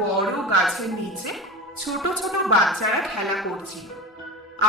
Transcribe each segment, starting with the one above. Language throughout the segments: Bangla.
বড় গাছের নিচে ছোট ছোট বাচ্চারা খেলা করছিল।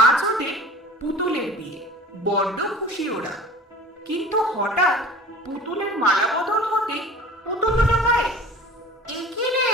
আজ ওদের পুতুলের বিয়ে, বড্ড খুশি ওরা। কিন্তু হঠাৎ পুতুলের মালা বদল হতে পুতুল দুটো গায়ে। এ কি রে,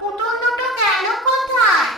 পুতুল দুটো গেল কোথায়?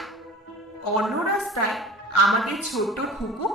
অন্য রাস্তায় আমাদের ছোট্ট খুকু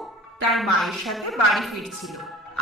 তার মায়ের সাথে বাড়ি ফিরছিল।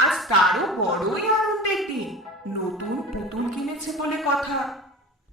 আজ তারও বড়ই আনন্দের দিন, নতুন পুতুল কিনেছে বলে কথা।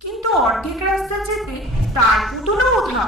কিন্তু অর্ধেক রাস্তা যেতে তার পুতুলও ওঠা।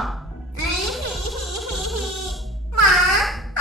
মা,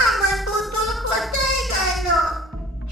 আমার পুতুল কোথায় গেল?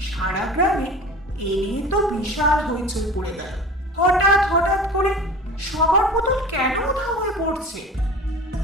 সারা গ্রামে এই নিয়ে তো বিশাল হইচই পড়ে গেল। হঠাৎ হঠাৎ করে সবার পুতুল কেন উধাও হয়ে পড়ছে?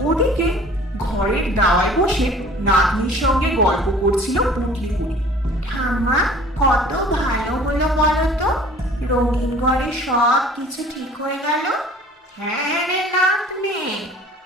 ওদিকে ঘরের দাওয়ায় বসে নাতনির সঙ্গে গল্প করছিল পুটলি কুড়ি। ঠাম্মা, কত ভালো হলো বলো তো, রঙিন ঘরে সব কিছু ঠিক হয়ে গেল। হ্যাঁ রে নাতনি,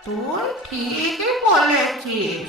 তুই ঠিকই বলেছিস।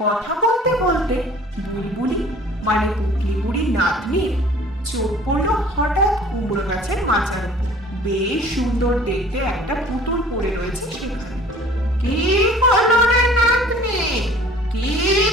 কথা বলতে বলতে বুলবুলি মানে পুটলি বুড়ির নাতনির চোখ পড়লো হঠাৎ কুমড়ো গাছের মাচার উপর। বেশ সুন্দর দেখতে একটা পুতুল পড়ে রয়েছে সেখানে। কি হলো রে নাতনি, কি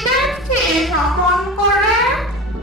দেখছিস অমন করে?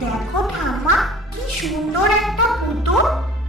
দেখো ঠাম্মা, কি সুন্দর একটা পুতুল,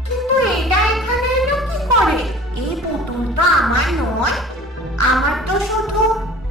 কিন্তু এটা এখানে এলো কি করে? এই পুতুল তো আমার নয়, আমার তো শুধু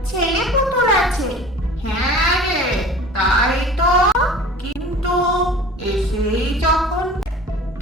ছেলে পুতুল আছে। হ্যাঁ রে, তাই তো, কিন্তু এসেই যখন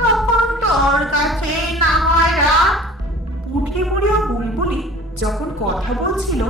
তখন তোর কাছে না হয় রাখ। পুটলি বুড়ি ও বুলবুলি যখন কথা বলছিল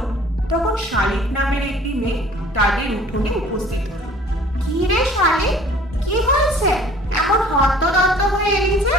তখন শালিক নামের একটি মেয়ে তাদের উঠোনে উপস্থিত হল। কি রে শালিক, কি হয়েছে এমন হন্তদন্ত হয়ে এসেছে?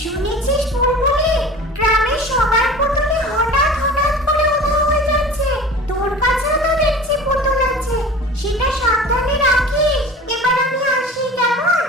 শুনেছিস বুলবুলি, গ্রামের সবার পুতুলে হঠাৎ হঠাৎ করে উধাও হয়ে যাচ্ছে। তোর কাছেও তো দেখছি পুতুল আছে, সেটা সাবধানে রাখিস। এবার আমি আসি কেমন?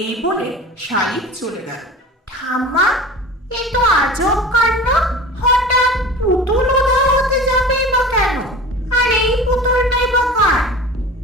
এই বলে শালিক চলে গেল। ঠাম্মা, এ তো আজব কাণ্ড, হঠাৎ পুতুল উধাও হতে যাবে বা কেন? আর এই পুতুলটাই বা কার?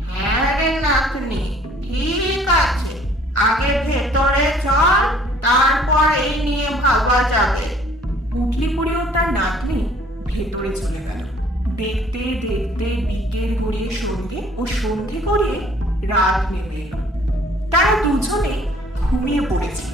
হ্যাঁ রে নাতনি, ঠিক আছে, আগে ভেতরে চল, তারপর এই নিয়ে ভাবা যাবে। পুটলি বুড়ি ও তার নাতনি ভেতরে চলে গেল। দেখতে দেখতে বিকেল গড়িয়ে সন্ধে ও সন্ধে গড়িয়ে রাত নেমে এলো। তারা দুজনে ঘুমিয়ে পড়েছিল,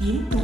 কিন্তু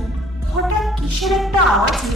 হঠাৎ কিসের একটা আওয়াজে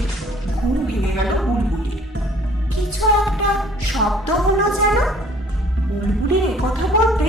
ঘুম ভেঙে গেল বুলবুলির। কিছু একটা শব্দ হলো যেন। বুলবুলির একথা বলতে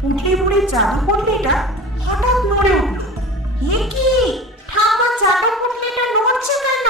পুটলি বুড়ির জাদু পুটলিটা হঠাৎ নড়ে উঠল। এ কি, ঠাম্মা জাদু পুটলিটা নড়ছে কেন?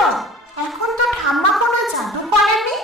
এখন তো ঠাম্মা কোনো জাদু করেনি।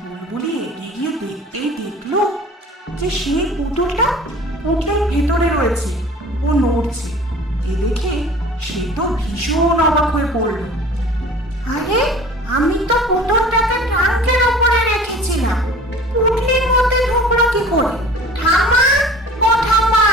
বুলবুলি এগিয়ে গিয়ে দেখতেই দেখলো যে সেই পুতুলটা পুটলির ভেতরে রয়েছে, ও নড়ছে। এ দেখে সে তো ভীষণ অবাক হয়ে পড়ল। আরে, আমি তো পুতুলটাকে ট্রাঙ্কের উপরে রেখেছিলাম, পুটলির মধ্যে ঢুকলো কি করে? ঠাম্মা, ও ঠাম্মা!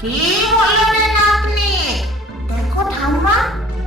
কি হলো রে নাতনি? দেখো ঠাম্মা,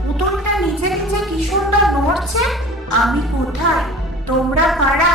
পুতুলটা নিজে নিজে কি সুন্দর নড়ছে। আমি কোথায়, তোমরা কারা?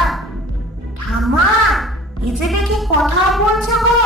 ঠাম্মা, এই যে দেখি কথা বলছে গো,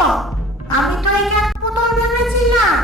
আমি তো একে পুতুল ভেবেছিলাম।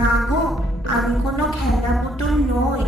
না গো, আমি কোনো খেলনা পুতুল নই,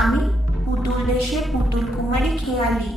আমি পুতুল দেশের পুতুল কুমারী খেয়ালি।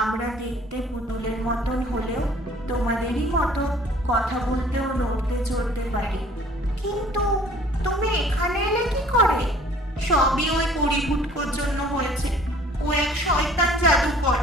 আমরা দেখতে পুতুলের মতন হলেও তোমাদেরই মতো কথা বলতে ও নড়তে চড়তে পারি। কিন্তু তুমি এখানে এলে কি করে? সবই ওই পরিভুটকোর জন্য হয়েছে। ও এক শয়তান জাদুকর।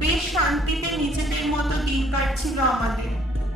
বেশ শান্তিতে নিজেদের মতো দিন কাটছিল আমাদের,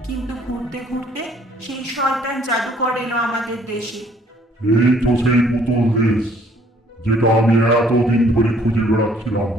কিন্তু ঘুরতে ঘুরতে সেই শয়তান জাদুকর এলো আমাদের দেশে। এই তো সেই পুতুল দেশ, যেটা আমি এতদিন ধরে খুঁজে বেড়াচ্ছিলাম।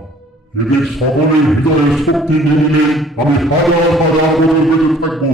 এদের সকলের ভিতরে শক্তি নিয়ে আমি হাজার হাজার বছর বেঁচে থাকবো।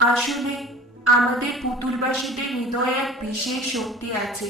আসলে আমাদের পুতুলবাসীদের হৃদয়ে এক বিশেষ শক্তি আছে।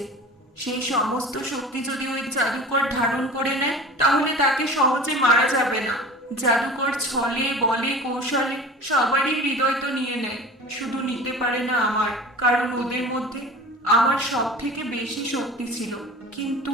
সেই সমস্ত শক্তি যদি ওই জাদুকর ধারণ করে নেয় তাহলে তাকে সহজে মারা যাবে না। জাদুকর ছলে বলে কৌশলে সবারই হৃদয় তো নিয়ে নেয়, শুধু নিতে পারে না আমার, কারণ ওদের মধ্যে আমার সব থেকে বেশি শক্তি ছিল। কিন্তু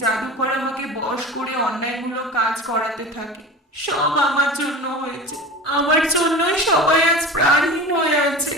জাদুকর আমাকে বশ করে অন্যায়গুলো কাজ করাতে থাকে। সব আমার জন্য হয়েছে, আমার জন্যই সবাই আজ প্রাণহীন হয়ে আছে।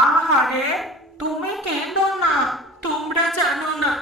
আহারে, তুমি কেঁদো না, তোমরা জানো না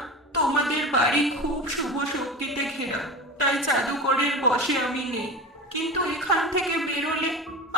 জাদুকরের বশে আমি নেই, কিন্তু এখান থেকে বেরোলে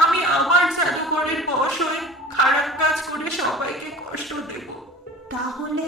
আমি আবার জাদুকরের বশ হয়ে খারাপ কাজ করে সবাইকে কষ্ট দেব। তাহলে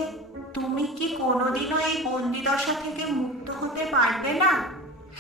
তুমি কি কোনোদিনও এই বন্দিদশা থেকে মুক্ত হতে পারবে না?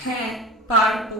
হ্যাঁ, পারবো।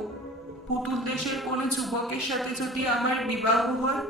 পুতুল দেশের কোনো যুবকের সাথে যদি আমার বিবাহ হয়,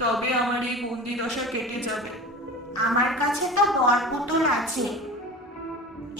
তবে আমার এই বন্দিদশা কেটে যাবে। আমার কাছে তো বর পুতুল আছে,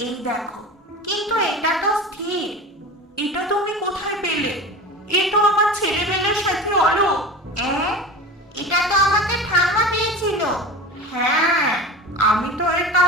এই দেখো। কিন্তু এটা তো স্থির। এটা তুমি কোথায় পেলে? এ তো আমার ছেলেবেলার সাথে অলো। এটা তো আমাকে ঠাম্মা দিয়েছিল। হ্যাঁ, আমি তো এটা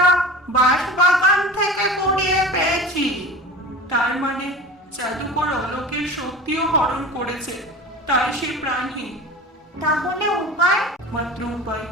বাঁশবাগান থেকে কুড়িয়ে পেয়েছি। তার মানে জাদুকর অলোকের শক্তিও হরণ করেছে, তাই সে প্রাণহীন। তাহলে উপায়? মাত্র উপায়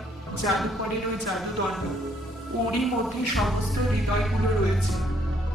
জাদুকরের ওই জাদুদণ্ড। ওরই মধ্যে সমস্ত হৃদয়গুলো রয়েছে।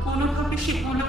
কোনোভাবে সেগুলো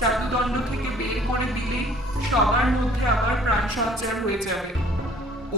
জাদুদণ্ড থেকে বের করে দিলে সবার মধ্যে আবার প্রাণ সঞ্চার হয়ে যাবে।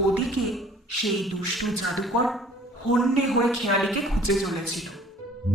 ওদিকে সেই দুষ্টু জাদুকর হন্যে হয়ে খেয়ালিকে খুঁজে চলেছিল।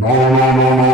না না না না,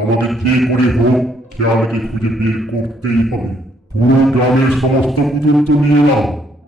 আমাকে যে করে হোক খেয়ালকে খুঁজে বের করতেই হবে। পুরো গ্রামের সমস্ত পুতুল তো নিয়ে এলাম,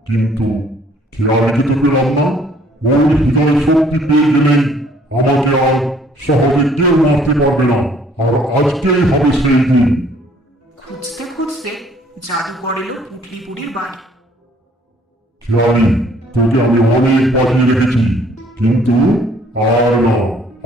কিন্তু খেয়ালকে তো পেলাম না। ওর হৃদয় শক্তি পেয়ে গেলেই আমাকে আর সহজে কেউ মারতে পারবে না, আর আজকেই হবে সেই দিন। খুঁজতে খুঁজতে জাদুকর এলো পুটলি বুড়ির বাড়ি। খেয়ালি, তোকে আমি অনেক বাজিয়ে রেখেছি, কিন্তু আর না,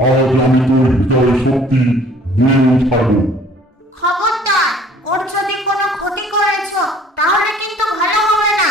আজ আমি তোর হৃদয় শক্তি নিয়ে ছাড়বো। খবরদার, ওর যদি কোনো ক্ষতি করেছ তাহলে কিন্তু ভালো হবে না।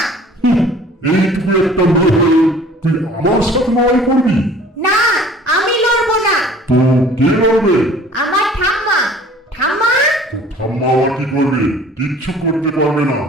এইটুকু একটা মেয়ে হয়ে তুই আমার সাথে লড়াই করবি? না, আমি লড়বো না। তো কে লড়বে? আমার ঠাম্মা। ঠাম্মা? তো ঠাম্মা আবার কি করবে? কিচ্ছু করতে পারবে না।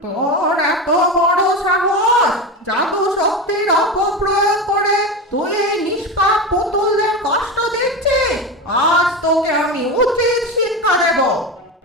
তোর এত বড় সাহস! জাদু শক্তির অপপ্রয়োগ করে তুই নিষ্পাপ পুতুলদের কষ্ট দিচ্ছিস। আজ তোকে আমি উচিত শিক্ষা দেব।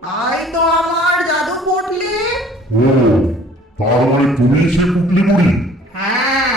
তাই তো আমার জাদু পুটলি। ও, তার মানে তুমি সে পুটলি বুড়ি? হ্যাঁ,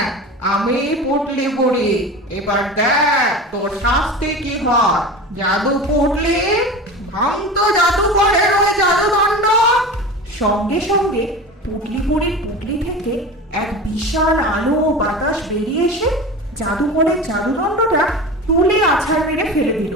আমি পুটলি বুড়ি। এবার দেখ তোর শাস্তি কি হয়। জাদু পুটলি, ভাঙত জাদুকরের ওই জাদুদণ্ড। সঙ্গে সঙ্গে পুটলি বুড়ির পুটলি থেকে এক বিশাল আলো ও বাতাস বেরিয়ে এসে জাদুকরের জাদুদণ্ডটা তুলে আছাড় মেরে ফেলে দিল।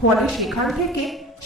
ফলে সেখান থেকে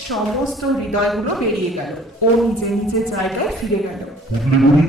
সমস্ত হৃদয়গুলো বেরিয়ে গেল ও নিজের নিজের জায়গায় ফিরে গেল। পুটলি বুড়ি,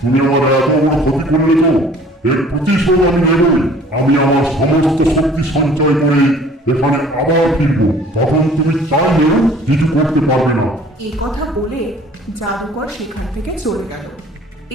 তুমি আমার এত বড় ক্ষতি করলে তো এর প্রতিশোধ আমি নেবই। আমি আমার সমস্ত শক্তি সঞ্চয় করে এখানে আবার ফিরবো, তখন তুমি চাইলেও কিছু করতে পারবে না। এই কথা বলে জাদুকর সেখান থেকে চলে গেল।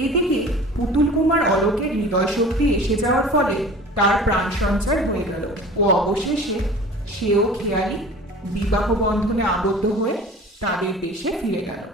এদিকে পুতুল কুমার অলোকের হৃদয় শক্তি এসে যাওয়ার ফলে তার প্রাণ সঞ্চার হয়ে গেল ও অবশেষে সেও খেয়ালি বিবাহ বন্ধনে আবদ্ধ হয়ে তাদের দেশে ফিরে গেল।